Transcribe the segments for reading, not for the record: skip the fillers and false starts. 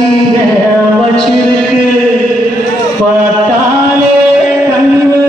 சீர வச்சிருக்கு பார்த்தாலே கண்ணு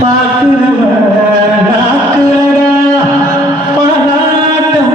பார்க்கிறவ நாக்குறடா பாராட்டம்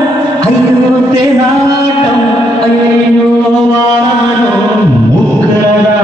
ஐயோ தேனாட்டம் ஐயோ வானம் மூக்குறடா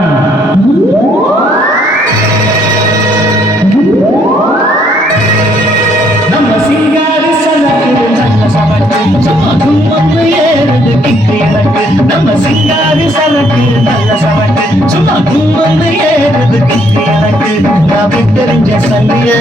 நம்ம சிங்காரி சலக்கு நல்ல சமக்கு சும்மாக்கும் வந்து ஏறுது கிக்கு எனக்கு நம்ம சிங்காரி சலக்கு நல்ல சமக்கு சும்மாக்கும் வந்து ஏறுது கிக்கு எனக்கு நான் விட்டறிஞ்ச சல்லிய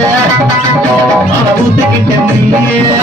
ஊத்துக்கிட்ட மில்லிய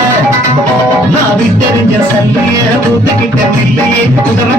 நான் விட்டறிஞ்ச சல்லிய ஊத்துக்கிட்ட மில்லியே உதவ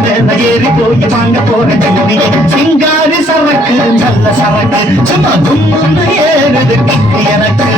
ஏறி போய் வாங்க போற ஜல்லியே சிங்காரி சரக்கு நல்ல சரக்கு சும்மாக்கும் வந்து ஏறுது கிக்கு எனக்கு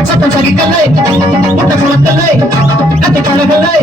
சத்தம் சகிக்கலை முட்டை குளக்கலை கத்தி பழகலை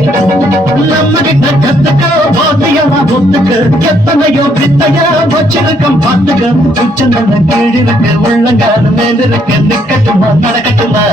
நம்ம கிட்ட கத்துக்க பாத்தியமா ஒத்துக்க எத்தனையோ வித்தையா வச்சிருக்கம் பார்த்துக்க உச்சந்தன கீழிருக்கு உள்ளங்கால மேலிருக்கு நிக்கட்டுமா நடக்கட்டுமா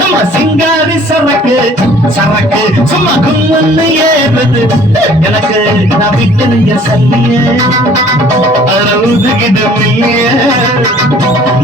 நம்ம சிங்காரி சரக்கு சரக்கு சும்மா கும்மன்னு ஏறுது எனக்கு நான் விட்டு நீங்க சல்லிய ஊதுகிட்ட மில்லிய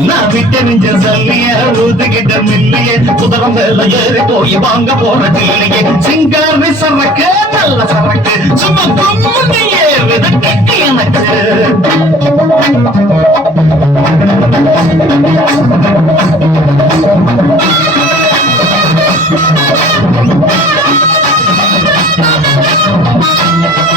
நான் விட்டு நீங்க சல்லிய ஊதுகிட்ட மில்லிய குதிரம் மேல ஏறி போய் வாங்க போற இல்லையே சிங்காரி சரக்கு நல்ல சரக்கு சும்மா கும்மன்னு ஏறுது கிக்கு எனக்கு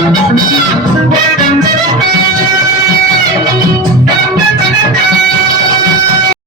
Thank you.